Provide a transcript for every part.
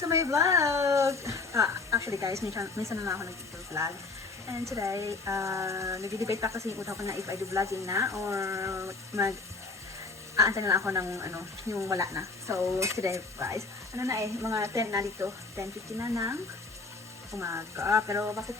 to my vlog! Actually guys, minsan na ako nag-vlog. And today, nag-debate pa kasi yung utak ko na if I do vlogging na or aantay na lang ako ng yung wala na. So today guys, mga 10 na dito, 10:50 na ng umaga. Pero bakit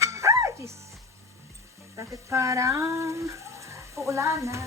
jeez! Bakit parang uulan na?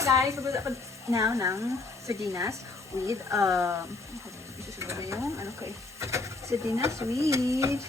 Guys, magluto ako now ng sardinas with isusunod na yung sardinas with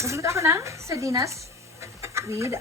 magluto ako ng sardinas with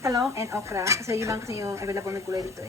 talong and okra kasi yun lang kasi yung available na gulay dito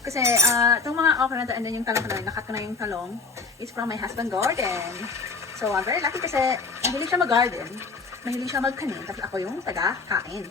kasi itong mga okra na to and then yung talong na nakat ko na yung talong is from my husband garden, so I'm very lucky kasi mahilig siya mag-garden, mahilig siya magkanin, tapos ako yung taga-kain.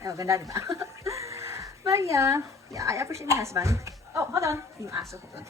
Ganda diba? But yeah, I appreciate my husband. Oh, hold on, yung aso ko doon.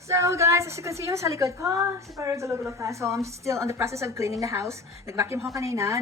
So guys, as you can see yung sa likod ko, super gulo-gulo pa. So I'm still on the process of cleaning the house. Nag-vacuum ako kanina,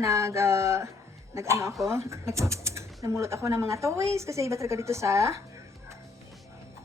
namulot ako ng mga toys kasi iba talaga dito sa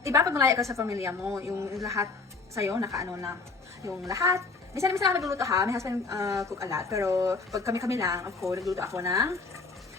iba pag malaya ka sa pamilya mo, yung lahat sa'yo nakaano na yung lahat. Minsan ako nagluluto ha, my husband cook a lot, pero pag kami lang, of course, nagluto ako ng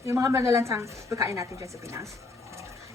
yung mga malalansang pagkain natin dyan sa Pinas.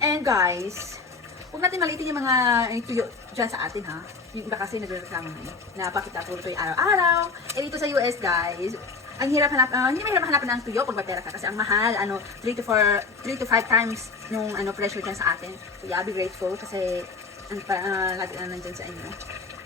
And guys, huwag natin maliitin yung mga tuyo dyan sa atin ha. Yung iba kasi nagreklamo na pakita puro tuyo araw-araw. Eh dito sa US guys, ang hirap hindi mahirap hanapin ng tuyo pag may pera ka kasi ang mahal, 3 to 5 times yung pressure dyan sa atin. So yeah, be grateful kasi lagi na nandyan sa inyo.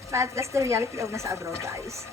But that's the reality of nasa abroad guys.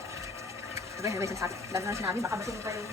Sabay sinasabi, dami na sinabi, baka basin pa yung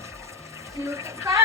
niluto ka!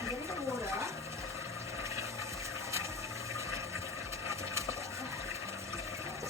Hindi ito mura.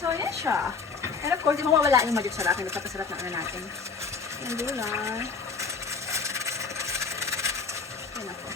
So yan siya. And of course, di mawawala yung magic sarap, yung nagpapasarap ng natin. Yan gulay. Yan ako.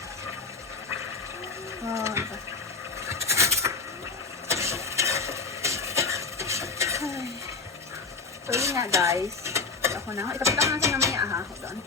So yun nga guys. Ako na. Ipapita ko na sa mamaya ha. Hold on.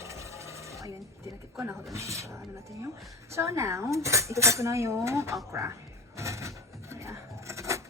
Ayun, tinakip ko na. Hold on. Natin yung. So now, itutok ko na yung okra. Yeah.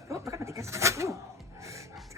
Oh, bakit matigas? Oh.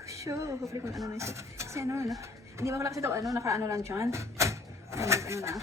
Sure, hopefully kung ano na ito. Kasi hindi ba wala kasi ito, naka-ano lang dyan. Na.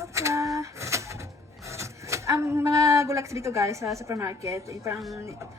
Okra. Ang mga gulay kasi dito guys sa supermarket, parang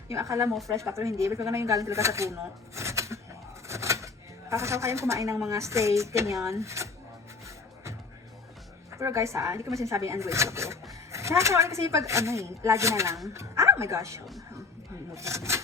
yung akala mo fresh pa pero hindi. Pero na yung galing talaga sa puno. Kakasaw kayong kumain ng mga steak, ganyan. Pero guys hindi ko masinsabi yung ungrateful ko. Nakakawa kasi pag lagi na lang. Oh my gosh.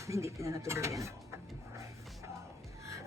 Hindi na natuloy yan.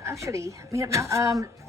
Actually, mahirap na,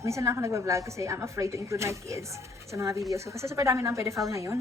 minsan lang ako nagbablog kasi I'm afraid to include my kids sa mga videos ko. Kasi super dami ng pedophile ngayon.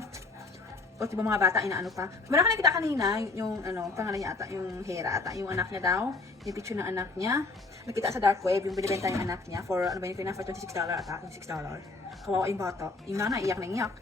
O diba mga bata, inaano pa. Meron ka nakita kanina, yung pangalan niya ata, yung Hera ata, yung anak niya daw. Yung picture ng anak niya. Nakita sa dark web, yung binibenta yung anak niya for, for $26 ata, yung $6. Kawawa yung bata. Yung nanay, iyak na iyak.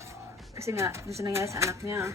Kasi nga, gusto nangyari sa anak niya.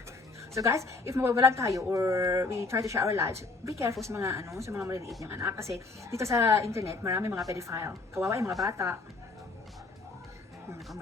So guys, if mababalag tayo or we try to share our lives, be careful sa mga sa mga maliliit yung anak kasi dito sa internet marami mga pedophile. Kawawa yung mga bata.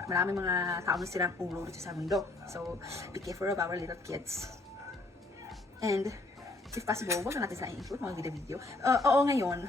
Marami mga tao na silang ulo dito sa mundo. So be careful of our little kids. And if possible, wag na natin sila i-include mga video. Oo ngayon,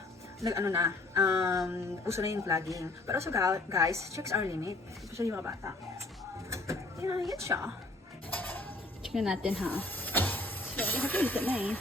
uso na yung vlogging. But also guys, checks our limit. Especially yung mga bata. Yeah, yan siya. Tignan natin ha. So, ito na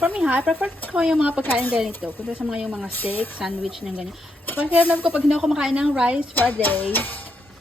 For me ha, I prefer ko yung mga pagkain ganito. Kung sa yung mga steak, sandwich na ganyan. Kasi love ko pag hindi ako kumakain ng rice for a day,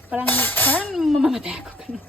parang mamamatay ako.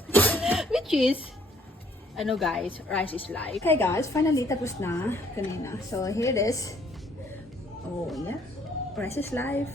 Which is, guys, rice is life. Okay guys, finally tapos na kanina. So here it is. Oh yeah, rice is life.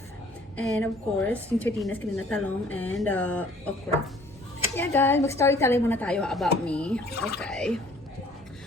And of course, yung sardinas kanina, talong and okra. Yeah guys, mag-storytelling muna tayo about me. Okay.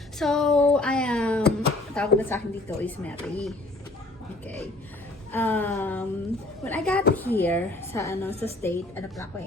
So, tawag na sa akin dito is Mary. Okay. When I got here sa state, pala ko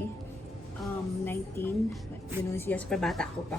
19. Ganun siya, super bata ko pa.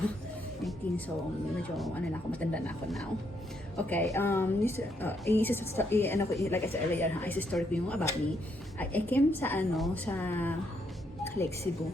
19, so medyo, na ako, matanda na ako now. Okay, like I said earlier, story ko yung about me. I came sa Lake Cebu.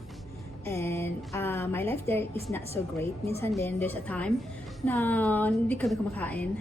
And my life there is not so great. Minsan din, there's a time na hindi kami kumakain.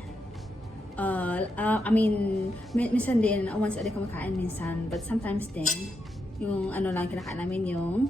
I mean, minsan din, once a day kumakain minsan. But sometimes din, yung lang kinakain namin yung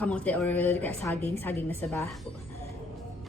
kamote or kaya saging na saba.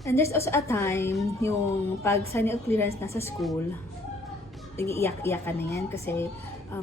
And there's also a time, yung pag sign of clearance na sa school, nag-iiyak-iyakan na yan kasi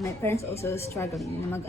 my parents also struggling na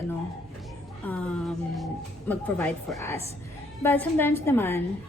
mag-provide for us. But sometimes naman,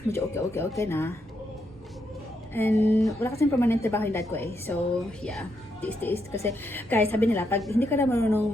medyo okay na. And wala kasing permanent trabaho yung dad ko eh. So, yeah. Tiis. Kasi, guys, sabi nila, pag hindi ka na marunong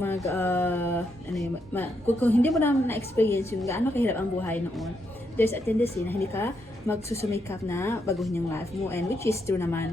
kung hindi mo na experience yung gaano kahirap ang buhay noon, there's a tendency na hindi ka magsusumikap na baguhin yung life mo. And which is true naman.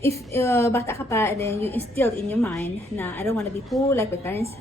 If bata ka pa and then you instilled in your mind na I don't want to be poor like my parents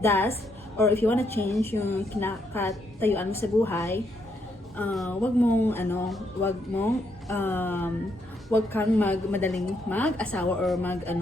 does, or if you want to change yung kinakatayuan mo sa buhay, wag kang madaling mag-asawa or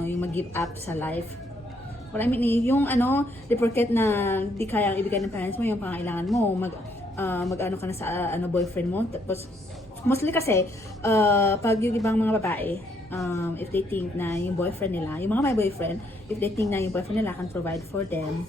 yung mag-give up sa life. Well, I mean, yung di porket na di kayang ibigay ng parents mo yung pangailangan mo, mag-ano ka na sa boyfriend mo. Tapos, mostly kasi, pag yung ibang mga babae, if they think na yung boyfriend nila, yung mga may boyfriend, if they think na yung boyfriend nila can provide for them,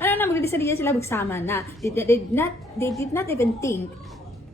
magdidesisyon sila magsama na. They did not even think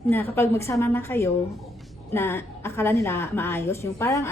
na kapag magsama na kayo, na akala nila maayos, yung parang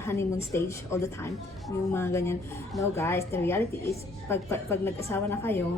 honeymoon stage all the time, yung mga ganyan. No guys, the reality is pag nag-asawa na kayo,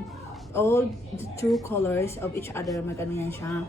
all the true colors of each other yan siya,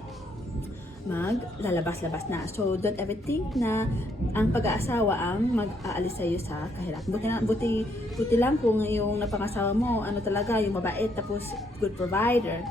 maglalabas-labas na. So don't ever think na ang pag-aasawa ang mag-aalis sa'yo sa kahirap. Buti lang kung yung napangasawa mo talaga yung mabait tapos good provider.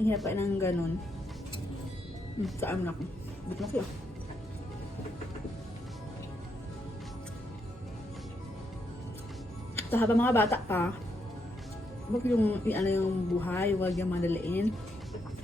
Ang hirap pa ng ganun. Saan na ako? Buti na kayo. So, habang mga bata pa, wag yung buhay, wag yung madaliin.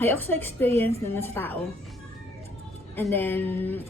I also experience na nasa tao. And then,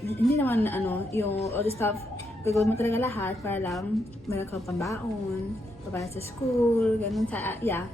hindi naman yung all the stuff, gagawin mo talaga lahat para lang meron kang pambaon, pabayad sa school, ganun sa, yeah.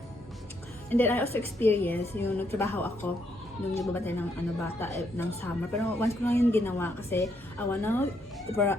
And then, I also experience yung nagtrabaho ako nung nagbabantay ng bata ng summer. Pero once ko lang yung ginawa kasi I wanna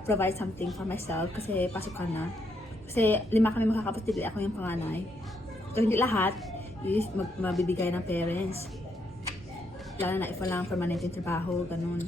provide something for myself kasi pasok ka na. Kasi 5 kami magkakapatid, ako yung panganay. So hindi lahat is mabibigay ng parents. Lalo na if walang permanent yung trabaho, ganun.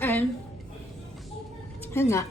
And, yun nga,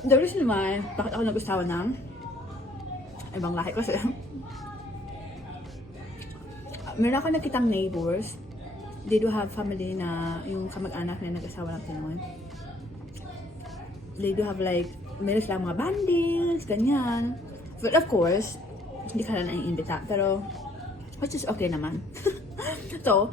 the reason why, bakit ako nag-usawa ng ibang lahi kasi, meron ako nakitang neighbors, they do have family na yung kamag-anak na nag-asawa ng Pinoy. They do have meron silang mga bandings, ganyan. But of course, hindi ka na naiimbita. Pero, which is okay naman. So,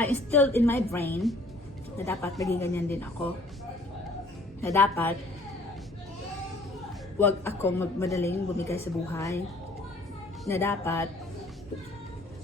I instilled in my brain na dapat maging ganyan din ako. Na dapat, wag ako madaling bumigay sa buhay. Na dapat,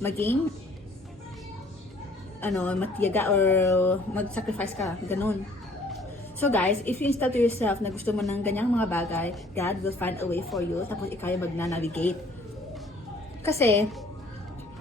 maging matiyaga or mag-sacrifice ka, ganun. So guys, if you instill to yourself na gusto mo ng ganyang mga bagay, God will find a way for you, tapos ikaw yung magna-navigate. Kasi,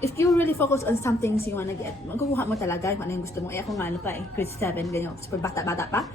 if you really focus on some things you wanna get, magkukuha mo talaga yung yung gusto mo. Ako nga grade 7, ganyan, super bata-bata pa.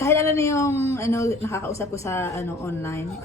Kahit na yung nakakausap ko sa online,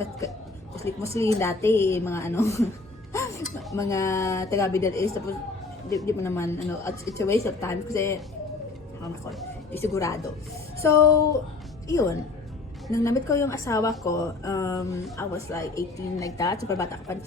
mostly dati, mga mga taga Middle East, tapos di mo naman, it's a waste of time kasi, sigurado. So, yun. Nang namit ko yung asawa ko, I was 18 like that, super bata ka pa,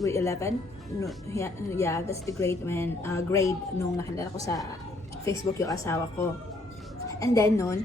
grade 11. No, yeah, that's the grade grade nung nakilala ko sa Facebook yung asawa ko. And then nun,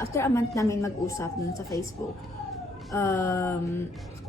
after a month namin mag-usap nun sa Facebook,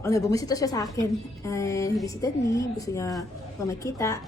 bumisita siya sa akin and he visited me, gusto niya makita.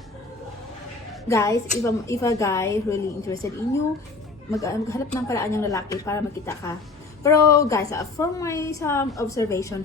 Guys, if a guy really interested in you, maghanap ng paraan yung lalaki para makita ka. Pero guys, from my some observation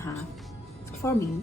for me,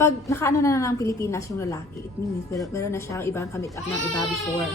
pag nakaano na ng Pilipinas yung lalaki, it means meron na siyang ibang commit up ng iba before.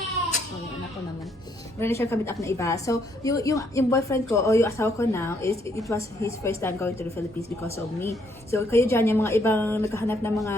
Oh, yung anak ko naman. Meron na siyang commit up na iba. So, yung boyfriend ko, o yung asawa ko now, it was his first time going to the Philippines because of me. So, kayo dyan, yung mga ibang naghahanap ng mga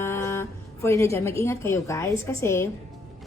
foreigner dyan, mag-ingat kayo guys. Kasi,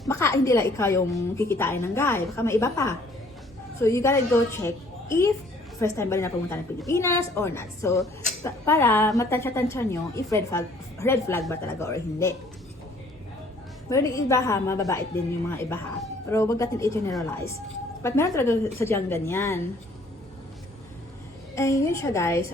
baka hindi lang ikaw yung kikitain ng guy. Baka may iba pa. So, you gotta go check if first time ba rin na pumunta ng Pilipinas or not. So, para matansya-tansya nyo if red flag ba talaga or hindi. Meron yung iba ha, mababait din yung mga iba ha. Pero wag natin i-generalize. But meron talaga sadyang ganyan. Eh, yun siya guys.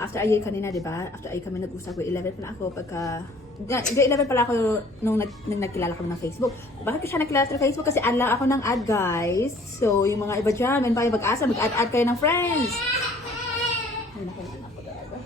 After a year kanina, diba? After a year kami nag-usap, grade 11 pala ako grade 11 pala ako nung nagkilala kami ng Facebook. Bakit ko siya nakilala sa Facebook? Kasi add lang ako ng add guys. So, yung mga iba dyan, may pa mag-asa, mag-add kayo ng friends. Ay, naku talaga.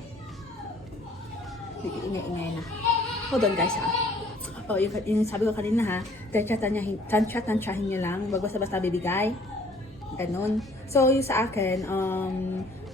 Ingay na. Hold on guys ha. Oh, yung sabi ko kanina ha, tansyahin nyo lang, wag basta-basta bibigay. Ganun. So, yung sa akin,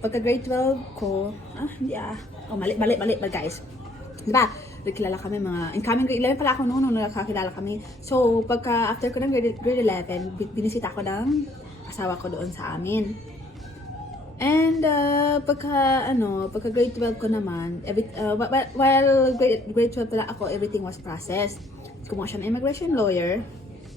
pagka grade 12 ko, hindi mali guys. Diba? Nagkilala kami incoming grade 11 pala ako noon, nakakilala kami. So, pagka after ko ng grade 11, binisita ko ng asawa ko doon sa amin. And pagka grade 12 ko naman, while grade 12 pala ako, everything was processed. Kumuha siya ng immigration lawyer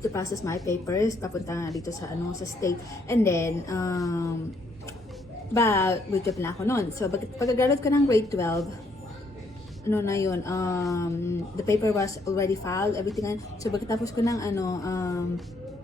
to process my papers, papunta nga dito sa sa state. And then grade 12 na ako noon. So pagka-graduate ko ng grade 12, the paper was already filed, everything. So pagkatapos ko ng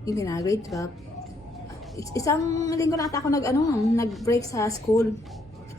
grade 12, isang linggo na ata ako nag-break sa school.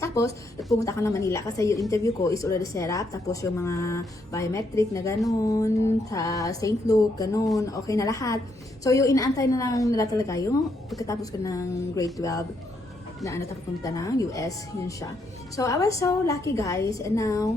Tapos, pumunta ako ng Manila kasi yung interview ko is already set up. Tapos yung mga biometric na ganun, sa St. Luke, ganun, okay na lahat. So yung inaantay na lang nila talaga yung pagkatapos ko ng grade 12 na tapos pumunta ng US, yun siya. So I was so lucky guys, and now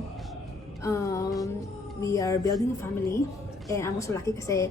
we are building a family. And I'm also lucky kasi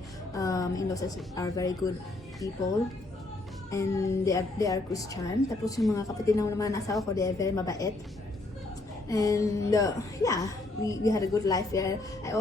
in-laws are very good people. And they are Christian. Tapos yung mga kapatid ng naman asawa ko, they are very mabait. And yeah, we had a good life there. I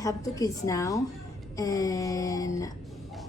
have 2 kids now. And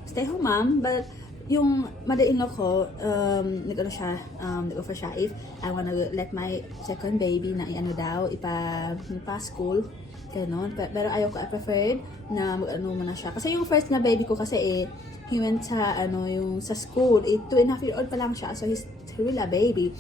stay home mom. But yung mother-in-law ko, nag-offer siya if I wanna let my second baby na ipa school. Ganon. Pero ayoko, I preferred na muna siya. Kasi yung first na baby ko kasi he went sa sa school, 2.5-year-old pa lang siya, so he's really a baby.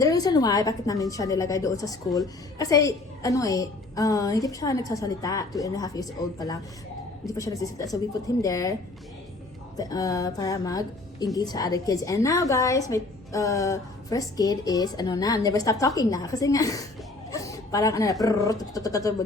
The reason why bakit namin siya nilagay doon sa school kasi hindi pa siya nagsasalita, 2.5 years old pa lang, hindi pa siya nagsasalita, so we put him there para mag-engage sa other kids. And now guys, my first kid is never stop talking na kasi nga parang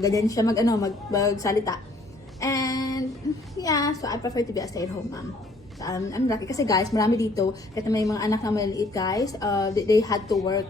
ganyan siya magsalita. And yeah, so I prefer to be a stay-at-home mom. So, I'm lucky kasi guys, marami dito, kahit may mga anak na maliit guys, they had to work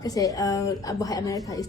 kasi buhay America is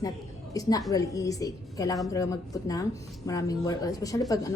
not really easy. Kailangan talaga mag-put ng maraming work, especially pag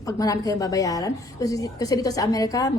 pag marami kayong babayaran. Kasi dito sa Amerika,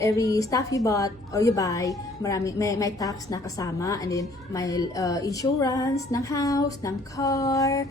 every stuff you bought or you buy, may tax na kasama, and then may insurance ng house, ng car,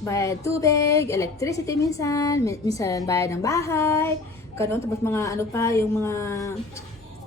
bayad tubig, electricity minsan bayad ng bahay, ganun. Tapos mga yung mga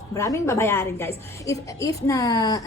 maraming babayarin guys. If na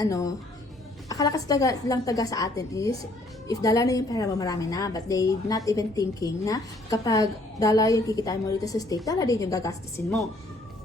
akala kasi taga sa atin is if dala na yung pera mo, marami na, but they not even thinking na kapag dala yung kikitain mo dito sa state, dala din yung gagastusin mo.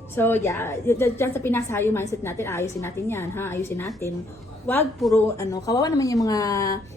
So yeah, dyan sa Pinas yung mindset natin, ayusin natin yan ayusin natin. Wag puro kawawa naman yung mga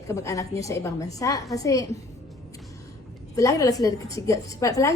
kamag-anak niyo sa ibang bansa kasi palagi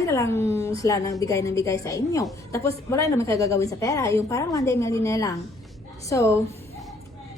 na lang sila nang bigay sa inyo. Tapos wala naman kayo gagawin sa pera, yung parang one day millionaire lang. So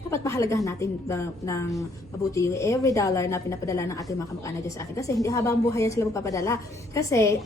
dapat pahalagahan natin ng mabuti yung every dollar na pinapadala ng ating mga kamag-anak sa atin. Kasi hindi habang buhay yan sila magpapadala. Kasi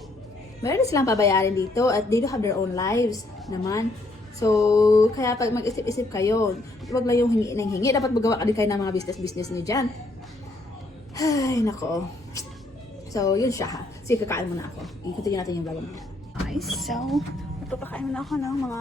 meron na silang pabayarin dito at they do have their own lives naman. So, kaya pag mag-isip-isip kayo, huwag lang yung hingi ng hingi. Dapat magawa din kayo ng mga business nyo dyan. Ay, nako. So, yun siya ha. Sige, kakain muna ako. I-continue natin yung vlog mo. Okay, so, napapakain muna ako ng mga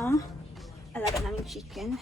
alaga namin chicken.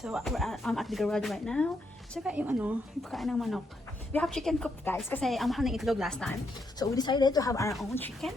So, I'm at the garage right now. Saka yung pagkain ng manok. we have chicken coop guys kasi ang mahal ng itlog last time. So we decided to have our own chicken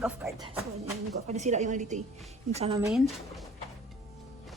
golf cart. So yun yung golf cart. Nasira yung ano dito eh. Yung salamin.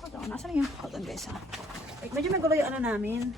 Hold on. Nasaan yung? Hold on guys ha. Like, medyo magulo yung ano namin.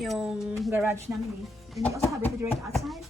Yung garage namin eh. And we also have refrigerator outside.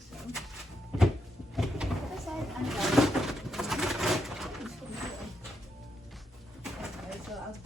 So, outside, ano guys? Okay, so I'll do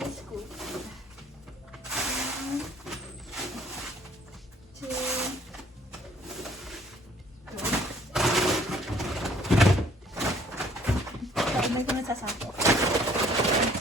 this scoop. 1, 2, 3. So, may kung nagsasako.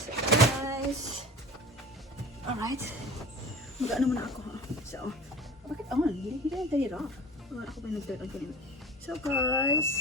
So, guys. Alright. Mag-ano muna ako ha. So, bakit on? Hindi na turn it off. Ako ba nag-turn on kanina? So guys,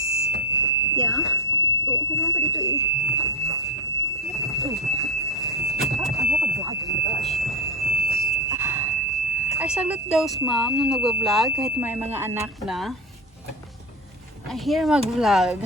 yeah. Oh, kumain pa dito eh. Oh. I have a vlog. Oh my gosh. I salute those mom na nag-vlog kahit may mga anak na. I hear mag-vlog.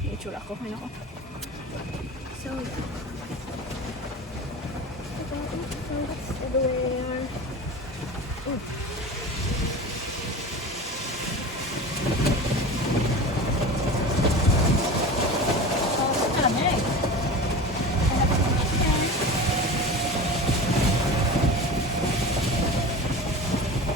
Yung itsura ko. Ano ko? So, it's everywhere. Oh.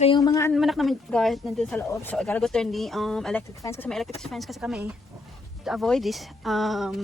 So, yung mga manak namin guys nandun sa loob. So, I gotta go turn the electric fence kasi may electric fence kasi kami to avoid this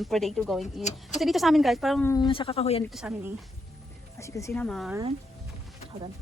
predator going in. Kasi dito sa amin guys, parang sa kakahuyan dito sa amin eh. As you can see naman. Hold on.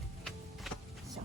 So.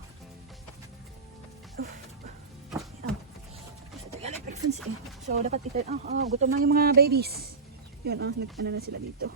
So, ito yung electric fence eh. So, dapat ito, gutom na yung mga babies. Yun, ano na sila dito.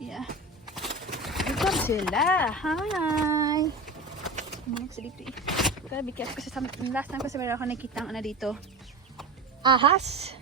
Yeah. Gutom sila. Hi! Umayag sa dito eh. Gotta be careful kasi last time kasi meron ako nakikita ang ano dito. Ahas!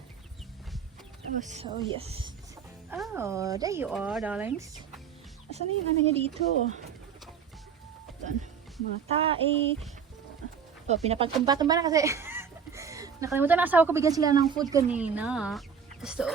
Oh, so yes. Oh, there you are, darlings. Asan na yung ano niya dito? Doon. Mga tae. Oh, pinapagtumba-tumba na kasi. Nakalimutan na asawa ko bigyan sila ng food kanina. So,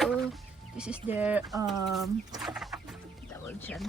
this is their, tawag dyan.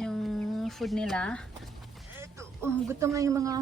Yung food nila. Oh, gutom na yung mga,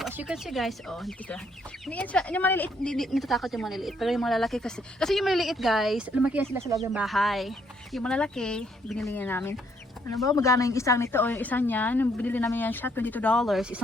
as you can see guys, hindi ka. Hindi yan sila, yung maliliit, hindi natatakot yung maliliit. Pero yung mga lalaki kasi yung maliliit guys, lumaki yan sila sa loob ng bahay. Yung malalaki, binili niya namin. Ano ba, magkano yung isang nito o yung isang yan, binili namin yan siya, $22, $1,000.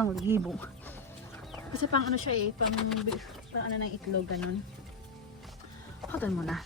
Kasi pang ano siya eh, pang ano ng itlog, ganun. Hotan mo na.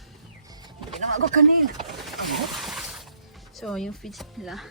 Hindi na ako kanina. So, yung feeds nila.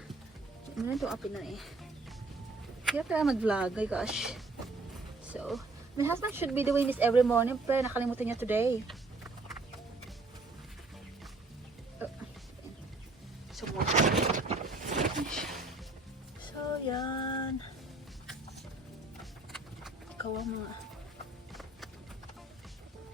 Ano ito, apin na eh. Hirap kaya mag-vlog, my gosh. So, my husband should be doing this every morning, pero nakalimutan niya today. So, yan. Ikaw ang mga.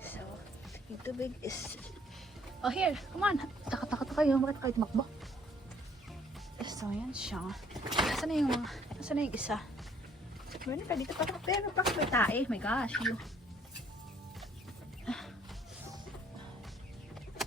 So, yung tubig is. Oh, here, come on. Takot-takot kayo. Bakit kayo tumakbo? So, yan siya. Nasaan na yung mga, nasaan na yung isa? Meron pa dito, pero bakit may tae? My gosh, you.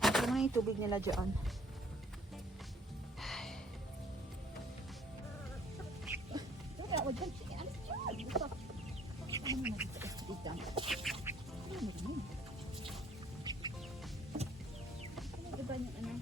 Ito na yung tubig nila dyan. Wala dyan. Sige, alis dyan. Ano mo dito? Tubig dyan. Ano mo dyan? Ano ba yung ano?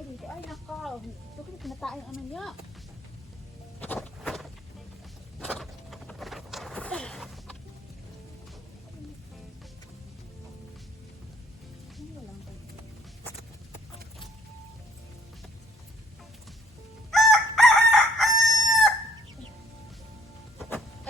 Dito. Ay, nakaw. Ito kaya pinatae ang ano niya.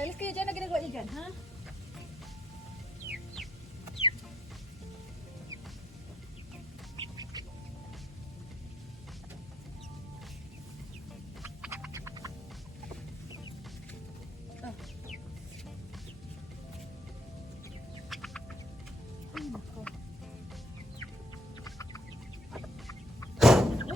Alis kayo dyan. Ano ginagawa niyo dyan, ha?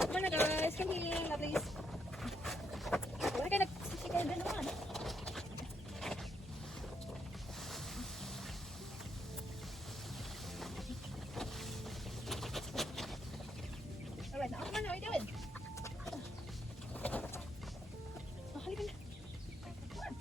Come on na guys, come here, lovelies. Wala kayo nagsisikain din naman. Alright, now come on, how are you doing? Oh, halika na. Come on.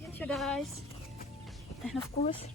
Yan siya guys. And of course,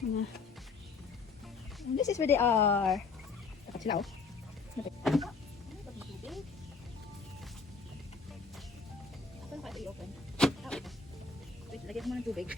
and this is where they are. Dapat sila oh. Paano kaya ito i-open? Wait, lagyan ko muna ng tubig.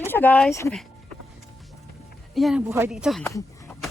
Ano siya guys? Yan ang buhay dito.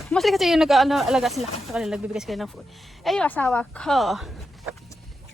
Mostly kasi yung nag-alaga sila sa kanila, nagbibigay sila ng food. Eh yung asawa ko.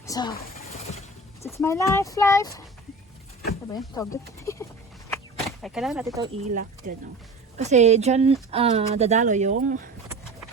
So, it's my life. Ano ba yun? Tawag yun? Okay, kailangan natin ito i-lock dyan. No? Kasi dyan dadalo yung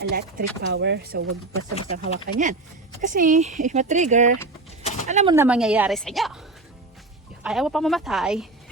electric power. So, huwag basta-basta hawakan yan. Kasi if ma-trigger, alam mo na mangyayari sa inyo. If ayaw mo pa mamatay,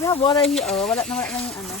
we have water here. Oh, wala na yung ano.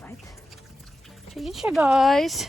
Right. So, yun siya, guys.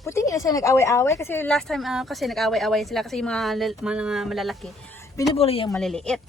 Buti hindi na sila nag-away-away kasi last time kasi nag-away-away sila kasi yung mga malalaki binibuli yung maliliit.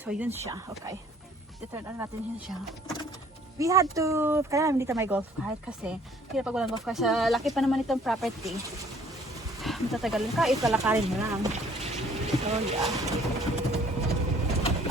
So, yun siya. Okay. I-turn on natin yun siya. We had to, kaya namin dito may golf cart kasi hirap pag walang golf cart. Sa laki pa naman itong property. Matatagal ka, ipalakarin mo lang. So, yeah.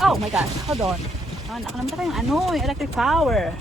Oh my gosh, hold on. Nakalimutan ko yung ano, yung electric power.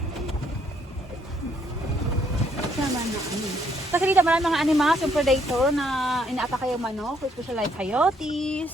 Naman na ano. Kasi dito marami mga animals, yung predator na inaatake yung manok, especially like coyotes.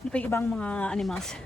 Ano pa yung ibang mga animals?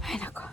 Ay, nako.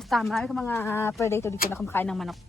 Basta marami ka mga predator dito na kumakain ng manok.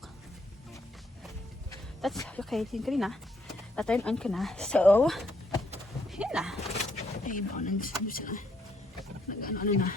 That's okay, yun ka rin na. Turn on ko na. So, yun na. Ay, baka nandun sila. Nag-ano na.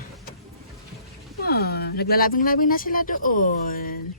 Naglalabing-labing na sila doon.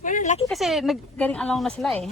Well, lucky kasi naggaling along na sila eh.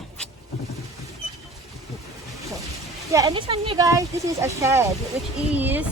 So, yeah, and this one here guys, this is a shed, which is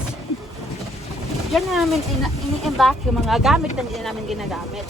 dyan namin ini-emback yung mga gamit na hindi namin ginagamit.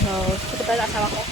So, ito pala asawa ko.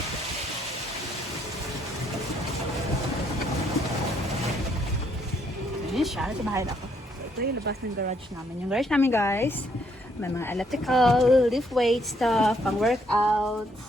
Ayan siya, nasa bahay na ako. So, ito yung labas ng garage namin. Yung garage namin guys, may mga electrical, lift weight stuff, pang workouts.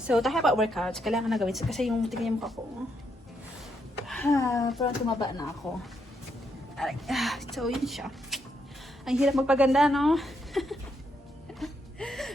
So, tayo about workouts, kailangan na gawin. Kasi yung tingnan yung mukha ko. Parang tumaba na ako. So, yun siya. Ang hirap magpaganda, no?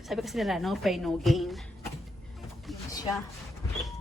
Sabi kasi nila, no pain, no gain. Yun siya.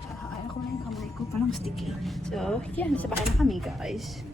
Ayaw ko na yung kamay ko, parang sticky. So, yeah, nasa bahay na kami, guys.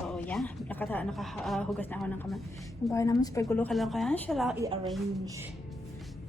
Oh, yeah. Nakahugas na ako ng kamay. Yung bahay namin, super gulo ka lang. Kaya siya lang i-arrange.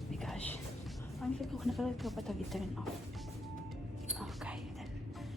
Oh my gosh. Ang feel ko nakalagay pa ito i-turn off. Okay, then.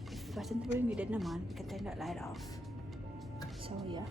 If it wasn't needed naman, we can turn that light off. So, yeah.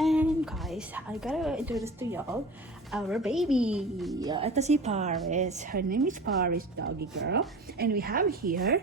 And guys, I gotta introduce to y'all our baby. Ito si Paris. Her name is Paris, doggy girl. And we have here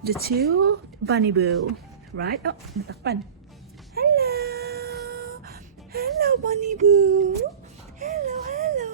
the two bunny boo. Right? Oh, natakpan. Hello! Hello, bunny boo! Hello, hello!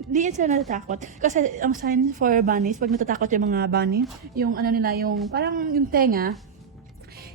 Hindi yan sila natatakot. Kasi ang sign for bunnies, pag natatakot yung mga bunny, yung ano nila, yung parang yung tenga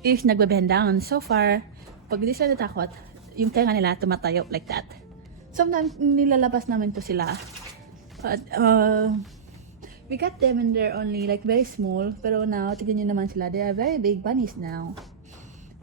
is nagbabend down. So far, pag hindi sila natatakot, yung tenga nila tumatayo like that. Sometimes nilalabas namin to sila. But, We got them and they're only like very small. Pero now, tignan nyo naman sila. They are very big bunnies now.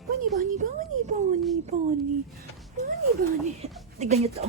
Bunny, bunny, bunny, bunny, bunny. Bunny, bunny. Tignan nyo to.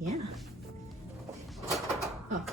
Yeah. Oh.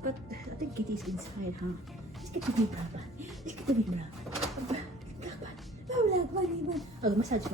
But I think Kitty's inside, huh? Let's get the big brother. Let's get the big brother. Oh, massage.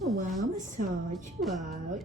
Oh, wow, massage. Wow.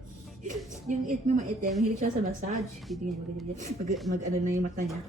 Yung it mo maitim, mahilig siya sa massage. Titingnan mo ganyan. Mag-ano na yung mata niya.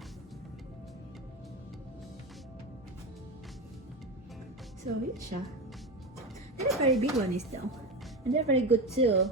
So, yun siya. They're a very big one is though. And they're very good too.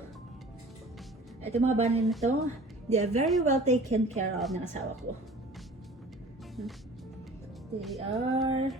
Ito mga bunny na to, they are very well taken care of ng asawa ko. They are...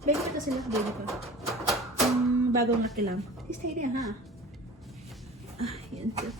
Baby pa to sila, baby pa. Bagong laki lang. Stay there, ha? Yan siya.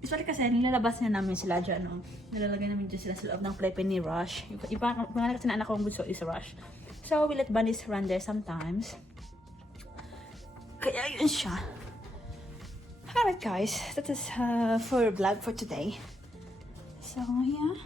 Usually kasi, nilalabas na namin sila dyan, no? Nilalagay namin dyan sila sa loob ng playpen ni Rush. Yung pangalan kasi na anak kong gusto is Rush. So, we let bunnies run there sometimes. Kaya yun siya. Alright guys, that is for vlog for today. So, yeah.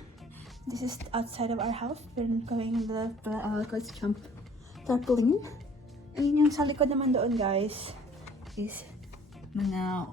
This is outside of our house. We're going in the trampoline. And yung sa likod naman doon guys is mga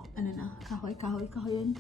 kahoy yun.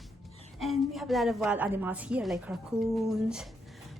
And we have a lot of wild animals here like raccoons,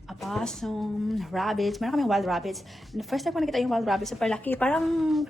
opossum, rabbits. Meron kaming wild rabbits. And the first time ko nakita yung wild rabbits, super laki. Parang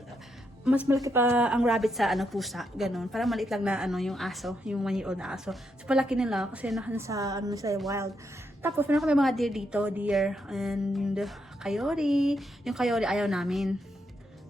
mas malaki pa ang rabbit sa pusa, ganun. Parang maliit lang na yung aso, yung 1-year-old na aso. Super laki nila kasi nasa wild. Tapos meron kami mga deer dito, deer and coyote. Yung coyote ayaw namin.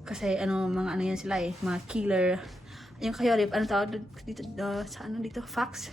Kasi mga yan sila mga killer. Yung coyote, tawag dito dito? Fox.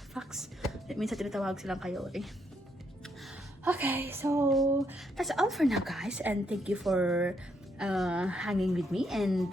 Minsan tinatawag silang coyote. Okay, so that's all for now guys, and thank you for hanging with me, and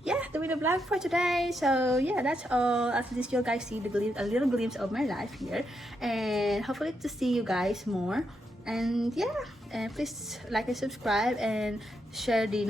yeah, doing the vlog for today. So yeah, that's all. After this, you guys see a little glimpse of my life here, and hopefully to see you guys more. And yeah, and please like and subscribe and share the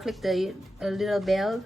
click the little bell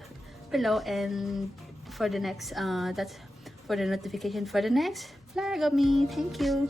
below, and for the next that's for the notification for the next vlog of me. Thank you.